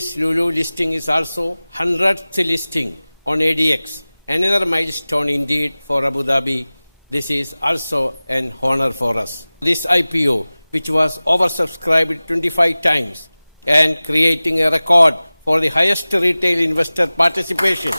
This Lulu listing is also 100th listing on ADX. Another milestone indeed for Abu Dhabi. This is also an honor for us. This IPO, which was oversubscribed 25 times and creating a record for the highest retail investor participation,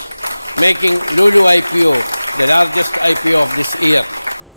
making Lulu IPO the largest IPO of this year.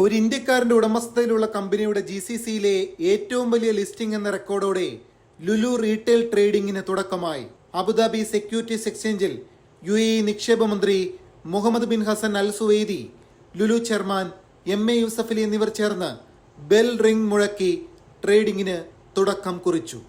ഒരു ഇന്ത്യക്കാരന്റെ ഉടമസ്ഥതയിലുള്ള കമ്പനിയുടെ GCCയിലെ ഏറ്റവും വലിയ listing എന്ന റെക്കോർഡോടെ Lulu retail ട്രേഡിംഗിന് തുടക്കമായി. Abu Dhabi securities എക്സ്ചേഞ്ചിൽ UAE നിക്ഷേപ മന്ത്രി Mohamed bin Hassan Al Suwaidi, Lulu chairman MA Yusuff Ali എന്നിവർ ചേർന്ന് ബെൽ റിംഗ് മുഴക്കി ട്രേഡിംഗിന് തുടക്കം കുറിച്ചു.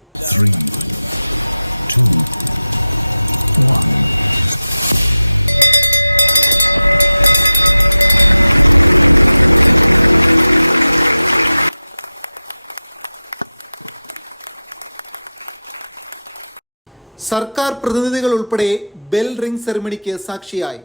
സർക്കാർ പ്രതിനിധികൾ ഉൾപ്പെടെ ബെൽ റിംഗ് സെറമണിക്ക് സാക്ഷിയായി.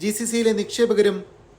GCCയിലെ നിക്ഷേപകരും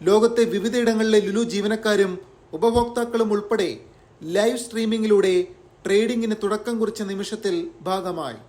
ലോകത്തെ വിവിധയിടങ്ങളിലെ ലുലു ജീവനക്കാരും ഉപഭോക്താക്കളും ഉൾപ്പെടെ ലൈവ് സ്ട്രീമിംഗിലൂടെ ട്രേഡിംഗിന് തുടക്കം കുറിച്ച നിമിഷത്തിൽ ഭാഗമായി.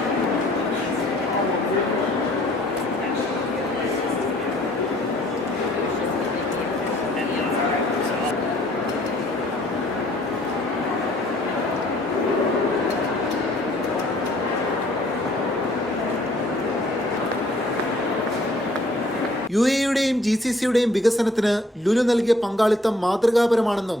UAEയുടെയും GCCയുടെയും വികസനത്തിന് ലുലു നൽകിയ പങ്കാളിത്തം മാതൃകാപരമാണെന്നും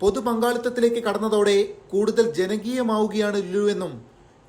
പൊതു പങ്കാളിത്തത്തിലേക്ക് കടന്നതോടെ കൂടുതൽ ജനകീയമാവുകയാണ് ലുലു എന്നും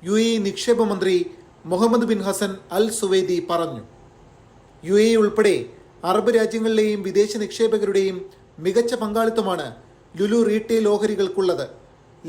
UAE നിക്ഷേപ മന്ത്രി മുഹമ്മദ് ബിൻ ഹസൻ അൽ സുവൈദി പറഞ്ഞു. UAE ഉൾപ്പെടെ അറബ് രാജ്യങ്ങളിലെയും വിദേശ നിക്ഷേപകരുടെയും മികച്ച പങ്കാളിത്തമാണ് ലുലു റീറ്റെയിൽ ഓഹരികൾക്കുള്ളത്.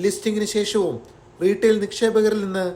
ലിസ്റ്റിംഗിന് ശേഷവും റീറ്റെയിൽ നിക്ഷേപകരിൽ നിന്ന്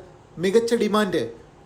മികച്ച ഡിമാൻഡ്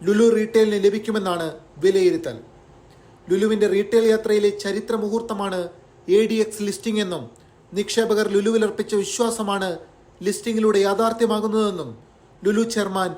ലുലു റീറ്റെയിലിന് ലഭിക്കുമെന്നാണ് വിലയിരുത്തൽ. ലുലുവിന്റെ റീറ്റെയിൽ യാത്രയിലെ ചരിത്ര മുഹൂർത്തമാണ് ADX ലിസ്റ്റിംഗ് എന്നും നിക്ഷേപകർ ലുലുവിലർപ്പിച്ച വിശ്വാസമാണ് ലിസ്റ്റിംഗിലൂടെ യാഥാർത്ഥ്യമാകുന്നതെന്നും ലുലു ചെയർമാൻ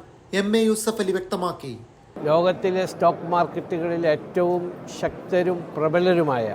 MA യൂസഫ് അലി വ്യക്തമാക്കി. ലോകത്തിലെ സ്റ്റോക്ക് മാർക്കറ്റുകളിൽ ഏറ്റവും ശക്തരും പ്രബലരുമായ,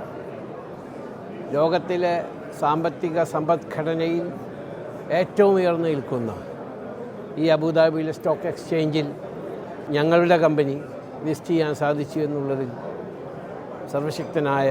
ലോകത്തിലെ സാമ്പത്തിക സമ്പദ്ഘടനയിൽ ഏറ്റവും ഉയർന്നു നിൽക്കുന്ന ഈ അബുദാബിയിലെ സ്റ്റോക്ക് എക്സ്ചേഞ്ചിൽ ഞങ്ങളുടെ കമ്പനി ലിസ്റ്റ് ചെയ്യാൻ സാധിച്ചു എന്നുള്ളതിൽ സർവശക്തനായ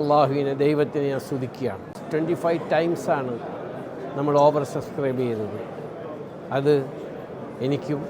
അള്ളാഹുവിനെ, ദൈവത്തിനെ ഞാൻ സ്തുതിക്കുകയാണ്. 25 ടൈംസാണ് നമ്മൾ ഓവർ സബ്സ്ക്രൈബ് ചെയ്തത്. അത് എനിക്കും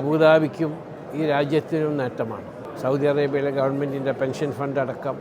അബുദാബിക്കും ഈ രാജ്യത്തിനും നേട്ടമാണ്. സൗദി അറേബ്യയിലെ ഗവൺമെൻറ്റിൻ്റെ പെൻഷൻ ഫണ്ട് അടക്കം,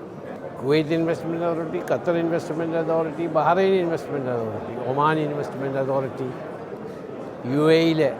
Kuwait investment authority, Qatar investment authority, Bahrain investment authority, Oman investment authority, UAEയിലെ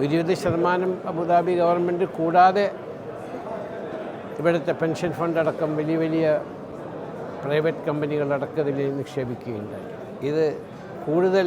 20% അബുദാബി ഗവൺമെൻറ് കൂടാതെ ഇവിടുത്തെ പെൻഷൻ ഫണ്ട് അടക്കം വലിയ വലിയ പ്രൈവറ്റ് കമ്പനികളടക്കം ഇതിൽ നിക്ഷേപിക്കുകയുണ്ടായി. ഇത് കൂടുതൽ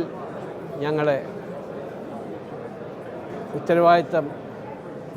ഞങ്ങളെ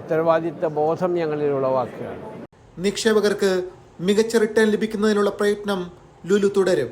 ഉത്തരവാദിത്ത ബോധം ഞങ്ങളിൽ ഉളവാക്കുകയാണ്. നിക്ഷേപകർക്ക് മികച്ച റിട്ടേൺ ലഭിക്കുന്നതിനുള്ള പ്രയത്നം ലുലു തുടരും.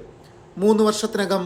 3 വർഷത്തിനകം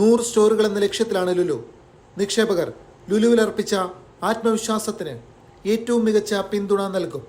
100 സ്റ്റോറുകൾ എന്ന ലക്ഷ്യത്തിലാണ് ലുലു. നിക്ഷേപകർ ലുലുവിലർപ്പിച്ച ആത്മവിശ്വാസത്തിന് ഏറ്റവും മികച്ച പിന്തുണ നൽകും.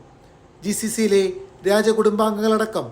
GCCയിലെ രാജകുടുംബാംഗങ്ങളടക്കം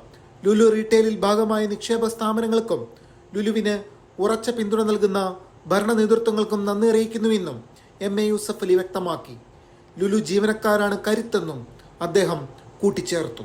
ലുലു റീറ്റെയിലിൽ ഭാഗമായ നിക്ഷേപ സ്ഥാപനങ്ങൾക്കും ലുലുവിന് ഉറച്ച പിന്തുണ നൽകുന്ന ഭരണ നേതൃത്വങ്ങൾക്കും നന്ദി അറിയിക്കുന്നുവെന്നും MA യൂസഫ് അലി വ്യക്തമാക്കി. ലുലു ജീവനക്കാരാണ് കരുത്തെന്നും അദ്ദേഹം കൂട്ടിച്ചേർത്തു.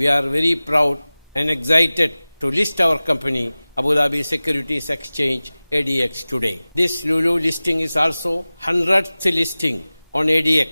We are very proud and excited to list our company Abu Dhabi Securities Exchange ADX today. This Lulu listing is also 100th listing on ADX.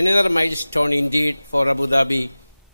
Another milestone indeed for Abu Dhabi.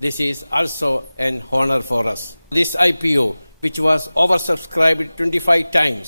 This is also an honor for us. This IPO, which was oversubscribed 25 times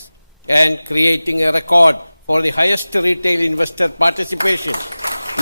and creating a record for the highest retail investor participation,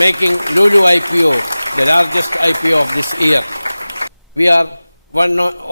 making Lulu IPO the largest IPO of this year. We are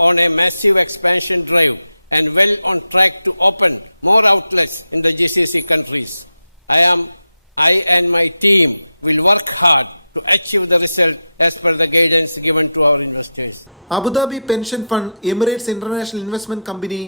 on a massive expansion drive and well on track to open more outlets in the GCC countries. I and my team will work hard to achieve the result as per the guidance given to our investors. Abu Dhabi Pension Fund, Emirates International Investment Company,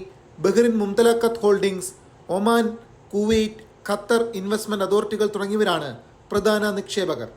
Bahrain Mumtalakat holdings, Oman, Kuwait, Qatar investment അതോറിറ്റികൾ തുടങ്ങിയവരാണ് പ്രധാന നിക്ഷേപകർ.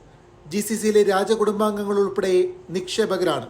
GCCയിലെ രാജകുടുംബാംഗങ്ങൾ ഉൾപ്പെടെ നിക്ഷേപകരാണ്.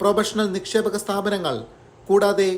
Professional നിക്ഷേപക സ്ഥാപനങ്ങൾ കൂടാതെ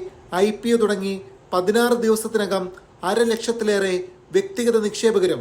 IPO തുടങ്ങി 16 ദിവസത്തിനകം 500,000-ലേറെ വ്യക്തിഗത നിക്ഷേപകരും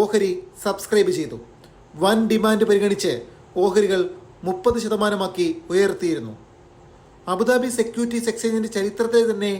ഓഹരി സബ്സ്ക്രൈബ് ചെയ്തു. വൻ ഡിമാൻഡ് പരിഗണിച്ച് ഓഹരികൾ 30% ഉയർത്തിയിരുന്നു. അബുദാബി സെക്യൂരിറ്റീസ് എക്സ്ചേഞ്ചിന്റെ ചരിത്രത്തിലെ തന്നെ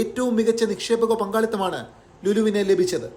ഏറ്റവും മികച്ച നിക്ഷേപക പങ്കാളിത്തമാണ് ലുലുവിന് ലഭിച്ചത്.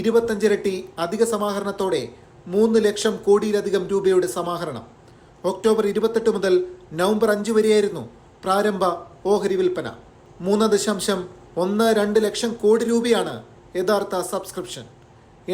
25 ഇരട്ടി അധിക സമാഹരണത്തോടെ 3 ലക്ഷം കോടിയിലധികം രൂപയുടെ സമാഹരണം. ഒക്ടോബർ 28 മുതൽ നവംബർ 5 വരെയായിരുന്നു പ്രാരംഭ ഓഹരി വിൽപ്പന. 3.12 ലക്ഷം കോടി രൂപയാണ് യഥാർത്ഥ സബ്സ്ക്രിപ്ഷൻ.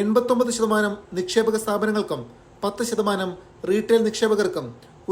89% നിക്ഷേപക സ്ഥാപനങ്ങൾക്കും 10% റീറ്റെയിൽ നിക്ഷേപകർക്കും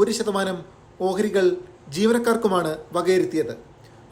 1% ഓഹരികൾ ജീവനക്കാർക്കുമാണ് വകയിരുത്തിയത്.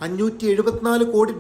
$574 കോടി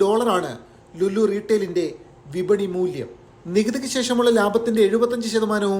ലുലു റീറ്റെയിലിന്റെ വിപണി മൂല്യം. നികുതിക്ക് ശേഷമുള്ള ലാഭത്തിന്റെ 75%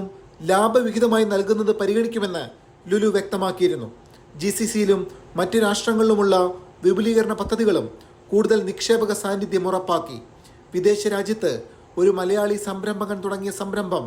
ലാഭവിഹിതമായി നൽകുന്നത് പരിഗണിക്കുമെന്ന് ലുലു വ്യക്തമാക്കിയിരുന്നു. GCCയിലും മറ്റു രാഷ്ട്രങ്ങളിലുമുള്ള വിപുലീകരണ പദ്ധതികളും കൂടുതൽ നിക്ഷേപക സാന്നിധ്യം ഉറപ്പാക്കി. വിദേശ രാജ്യത്ത് ഒരു മലയാളി സംരംഭകൻ തുടങ്ങിയ സംരംഭം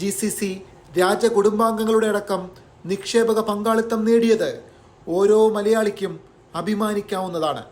GCC രാജകുടുംബാംഗങ്ങളുടെ അടക്കം നിക്ഷേപക പങ്കാളിത്തം നേടിയത് ഓരോ മലയാളിക്കും അഭിമാനിക്കാവുന്നതാണ്.